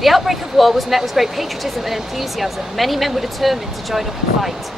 The outbreak of war was met with great patriotism and enthusiasm. Many men were determined to join up and fight.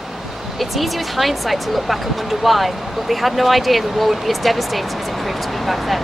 It's easy with hindsight to look back and wonder why, but they had no idea the war would be as devastating as it proved to be back then.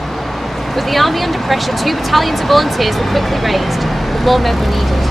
With the army under pressure, 2 battalions of volunteers were quickly raised, but more men were needed.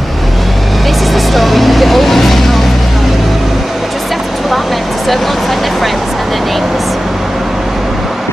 This is the story of the Oldham Pals battalion, which was set up to allow men to serve alongside their friends and their neighbours.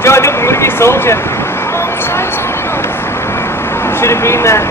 Join up, I'm going to be a soldier. Oh, wish I was good enough. Should have been there.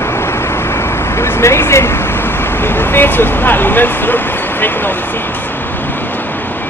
It was amazing. The theatre was packed, the men stood up taking all the seats.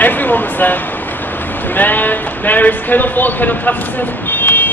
Everyone was there. The mayor, Mary's, Colonel Fort, Colonel Patterson.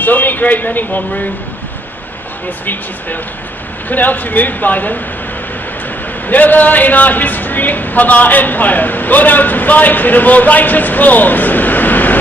So many great men in one room. And the speeches, Bill. Couldn't help to be moved by them. Never in our history have our empire gone out to fight in a more righteous cause.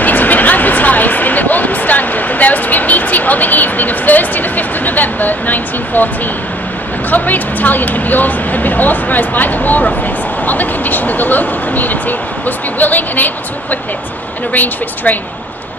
It had been advertised in the Oldham Standard that there was to be a meeting on the evening of Thursday the 5th of November 1914. A Comrades Battalion had been authorised by the War Office on the condition that the local community must be willing and able to equip it and arrange for its training.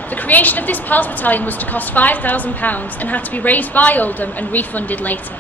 The creation of this Pals Battalion was to cost £5,000 and had to be raised by Oldham and refunded later.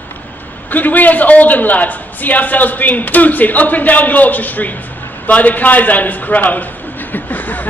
Could we as Oldham lads see ourselves being booted up and down Yorkshire Street by the Kaiser and his crowd?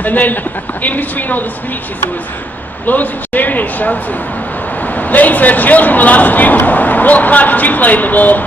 And then, in between all the speeches, there was loads of cheering and shouting. Later, children will ask you, what part did you play in the war?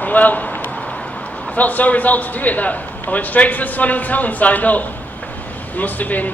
And well, I felt so resolved to do it that I went straight to the Swan Hotel and signed up. There must have been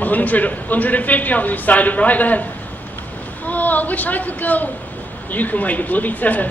150 of you signed up right then. Oh, I wish I could go. You can wait your bloody turn.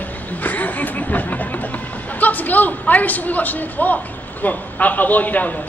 I've got to go. Iris will be watching the clock. Come on, I'll walk you down there.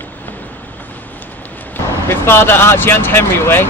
With Father Archie and Henry away,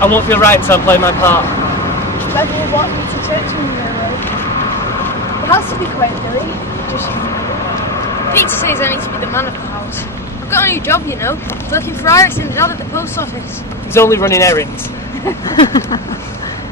I won't feel right until I play my part. Dad will walk me to church when you're away. It has to be quiet, Billy. Just you know. Peter says I need to be the man of the house. I've got a new job, you know. Working for Iris and Dad at the post office. He's only running errands.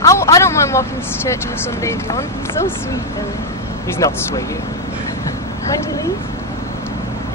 I don't mind walking to church on a Sunday if you want. So sweet, Billy. He's not sweet. When do you leave?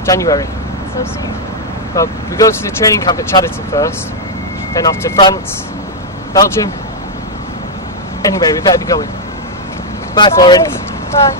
January. So sweet. Well, we go to the training camp at Chadderton first, then off to France, Belgium. Anyway, we better be going. Bye, Florence. Bye.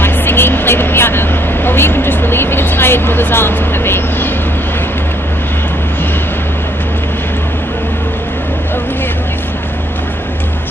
Like singing, play the piano, or even just relieving a tired mother's arms with her baby. Over here, Billy.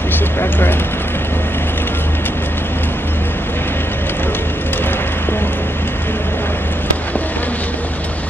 Mrs. Bradbury.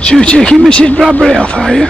So you're taking Mrs. Bradbury off, are you?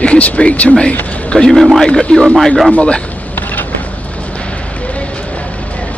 You can speak to me, because you were my grandmother.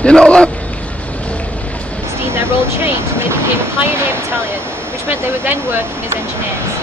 You know that? Their role changed and they became a pioneer battalion, which meant they were then working as engineers.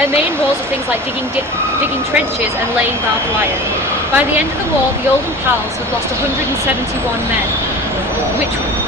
Their main roles were things like digging trenches and laying barbed wire. By the end of the war, the Oldham Pals had lost 171 men,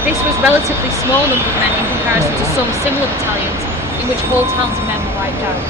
this was a relatively small number of men in comparison to some similar battalions in which whole towns of men were wiped out.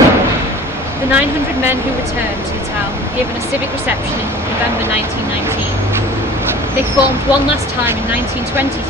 The 900 men who returned to the town were given a civic reception in November 1919. They formed one last time in 1923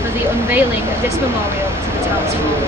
for the unveiling of this memorial to the town's fall.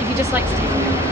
If you'd just like to take a minute.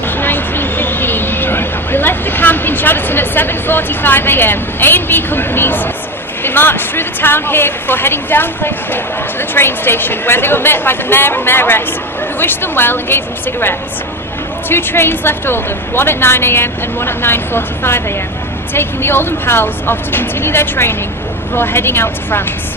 1915. They left the camp in Chadderton at 7:45 a.m. A and B companies. They marched through the town here before heading down Clay Street to the train station, where they were met by the mayor and mayoress, who wished them well and gave them cigarettes. 2 trains left Oldham, one at 9 a.m. and one at 9:45 a.m, taking the Oldham Pals off to continue their training before heading out to France.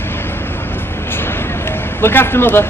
Look after Mother.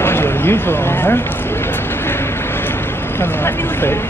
What's your uniform on her? Let me look at it.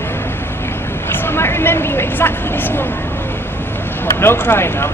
So I might remember you exactly this moment. No crying now.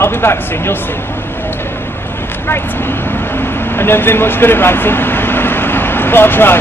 I'll be back soon, you'll see. Write to me. I've never been much good at writing, but I'll try.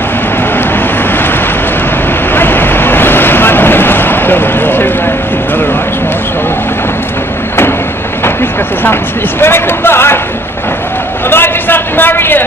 He's got a right smart soul. He's got his hands in his When I come back, I might just have to marry you.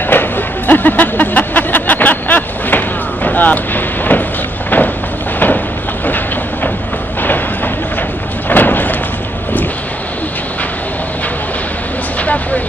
Mrs. Bradbury.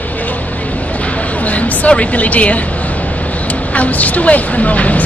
I'm sorry, Billy dear. I was just away for a moment.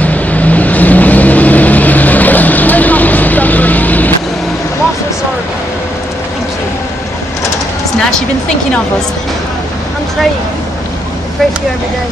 I'm also sorry. Thank you. It's nice you've been thinking of us. I'm praying. I pray for you every day.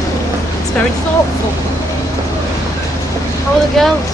It's very thoughtful. How are the girls?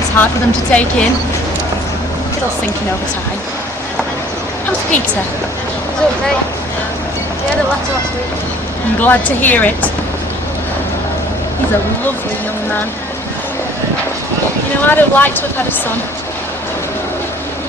It's hard for them to take in. It'll sink in over time. How's Peter? It's okay. He had a letter last week. I'm glad to hear it. He's a lovely young man. You know, I'd have liked to have had a son.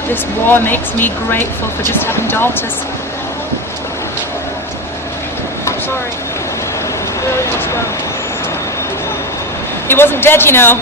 This war makes me grateful for just having daughters. I'm sorry. I really must go. He wasn't dead, you know.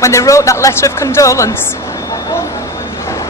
When they wrote that letter of condolence,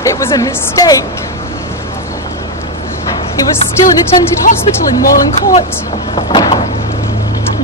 it was a mistake. He was still in a tenanted hospital in Moreland Court.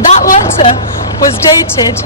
That letter was dated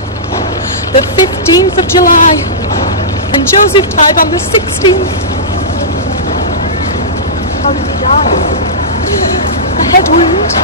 the 15th of July, and Joseph died on the 16th. How did he die? A head wound.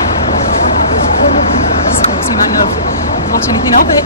I suppose he might not have thought anything of it.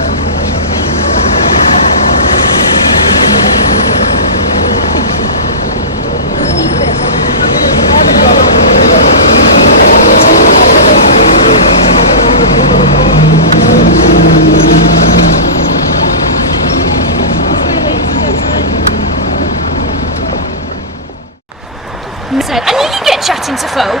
Said, I knew you'd get chatting to folk.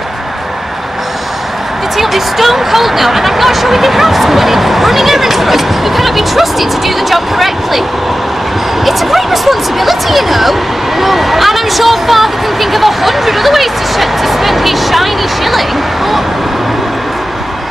The teal is stone cold now, and I'm not sure we can have somebody running errands for us who cannot be trusted to do the job correctly. It's a great responsibility, you know. And I'm sure Father can think of 100 other ways to spend his shiny shilling.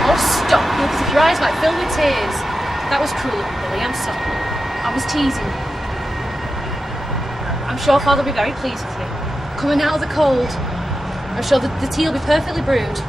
Oh, stop, because if your eyes might fill with tears. That was cruel of me, Billy, I'm sorry. I was teasing. I'm sure Father will be very pleased with you. Coming out of the cold, I'm sure the tea will be perfectly brewed.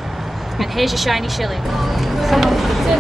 And here's your shiny shilling.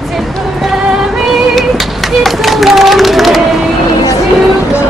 Tipperary, it's a long way to go.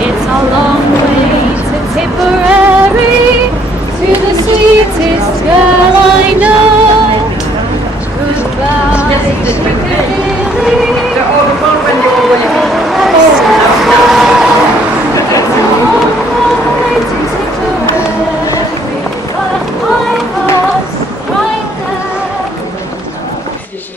It's a long way to Tipperary, to the sweetest girl I know. Goodbye, Piccadilly.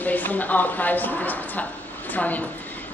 Based on the archives of this battalion,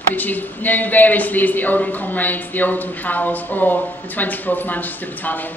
which is known variously as the Oldham Comrades, the Oldham Pals, or the 24th Manchester Battalion.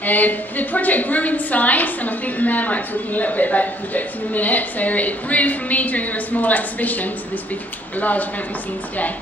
The project grew in size, and I think the Mayor might be talking a little bit about the project in a minute. So it grew from me doing a small exhibition to this big, large event we've seen today.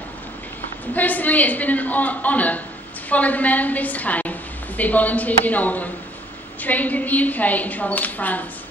And personally, it's been an honour to follow the men of this time as they volunteered in Oldham, trained in the UK and travelled to France.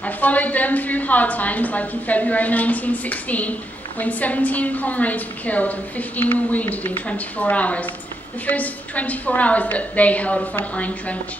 I followed them through hard times, like in February 1916, when 17 comrades were killed and 15 were wounded in 24 hours, the first 24 hours that they held a frontline trench.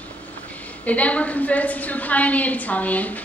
They then were converted to a pioneer battalion.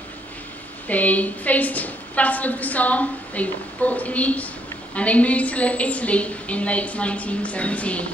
They faced Battle of the Somme, they fought in Ypres, and they moved to Italy in late 1917.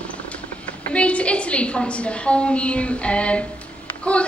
The move to Italy prompted a whole new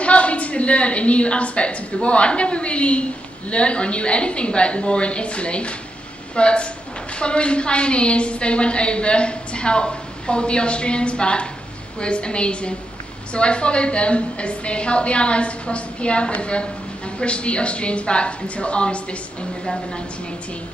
helped me to learn a new aspect of the war. I'd never really learnt or knew anything about the war in Italy, but following pioneers as they went over to help hold the Austrians back was amazing. So I followed them as they helped the Allies to cross the Piave River and push the Austrians back until armistice in November 1918.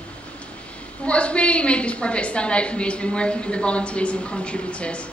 But what's really made this project stand out for me has been working with the volunteers and contributors.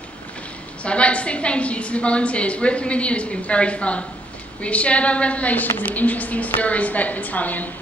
So I'd like to say thank you to the volunteers. Working with you has been very fun. We've shared our revelations and interesting stories about the battalion.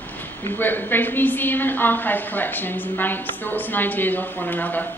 We've worked with both museum and archive collections and bounced thoughts and ideas off one another.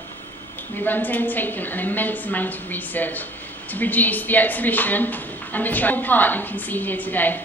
We've undertaken an immense amount of research to produce the exhibition and the travel part you can see here today.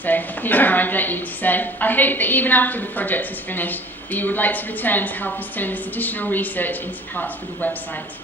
So here's where I get you to say, I hope that even after the project is finished, that you would like to return to help us turn this additional research into parts for the website.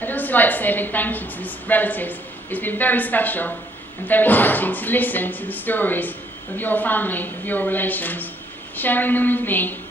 I'd also like to say a big thank you to the relatives. It's been very special and very touching to listen to the stories of your family, of your relations, sharing them with me,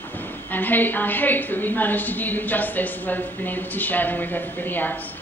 and I hope that we've managed to do them justice as I've been able to share them with everybody else.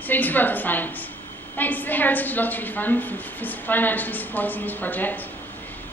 So to other thanks. Thanks to the Heritage Lottery Fund for financially supporting this project.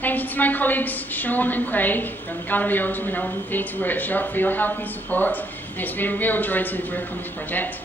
Thank you to my colleagues Sean and Craig from Gallery Oldham and Oldham Theatre Workshop for your help and support, and it's been a real joy to work on this project.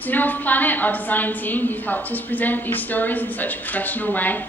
To North Planet, our design team, who've helped us present these stories in such a professional way.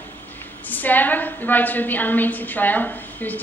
To Sarah, the writer of the animated trail, who's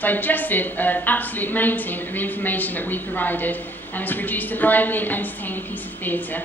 digested an absolute mountain of information that we provided and has produced a lively and entertaining piece of theatre.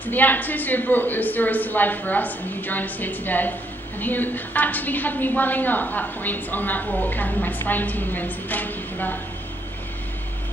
To the actors who have brought the stories to life for us and who joined us here today, and who actually had me welling up at points on that walk and my spine tingling, so thank you for that.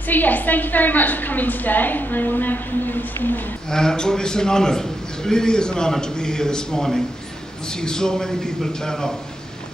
So yes, thank you very much for coming today, and I will now hand you over to the mayor. Well, it's an honour. It really is an honour to be here this morning and see so many people turn up,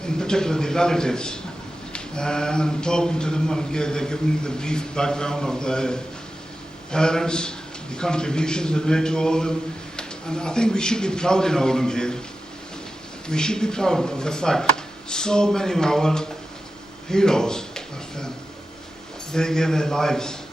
in particular the relatives, and talking to them, and they're giving the brief background of the parents, the contributions they made to Oldham, and I think we should be proud in Oldham here. We should be proud of the fact so many of our heroes they gave their lives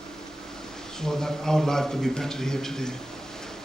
so that our life could be better here today.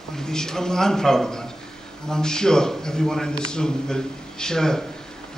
And I'm proud of that, and I'm sure everyone in this room will share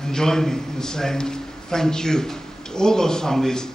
and join me in saying thank you to all those families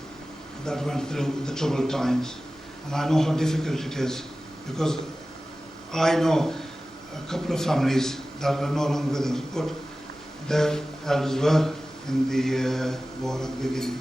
that went through the troubled times. And I know how difficult it is, because I know a couple of families that are no longer with us, but their elders were in the war at the beginning.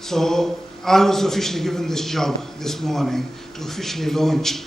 So I was officially given this job this morning to officially launch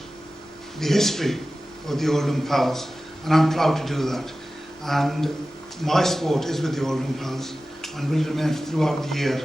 the history of the Oldham Pals, and I'm proud to do that. And my sport is with the Oldham Pals and will remain throughout the year.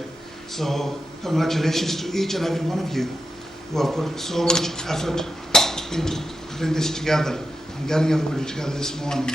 So congratulations to each and every one of you who have put so much effort into putting this together and getting everybody together this morning.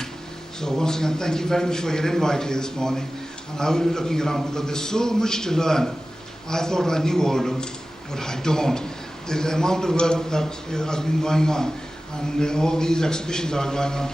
So once again, thank you very much for your invite here this morning, and I will be looking around because there's so much to learn. I thought I knew Oldham, but I don't. The amount of work that has been going on, and all these exhibitions that are going on,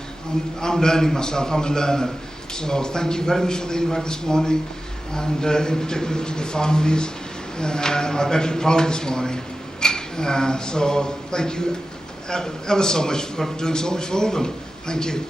I'm learning myself, I'm a learner. So thank you very much for the invite this morning, and in particular to the families. I bet you're proud this morning. So thank you ever so much for doing so much for Oldham. Thank you.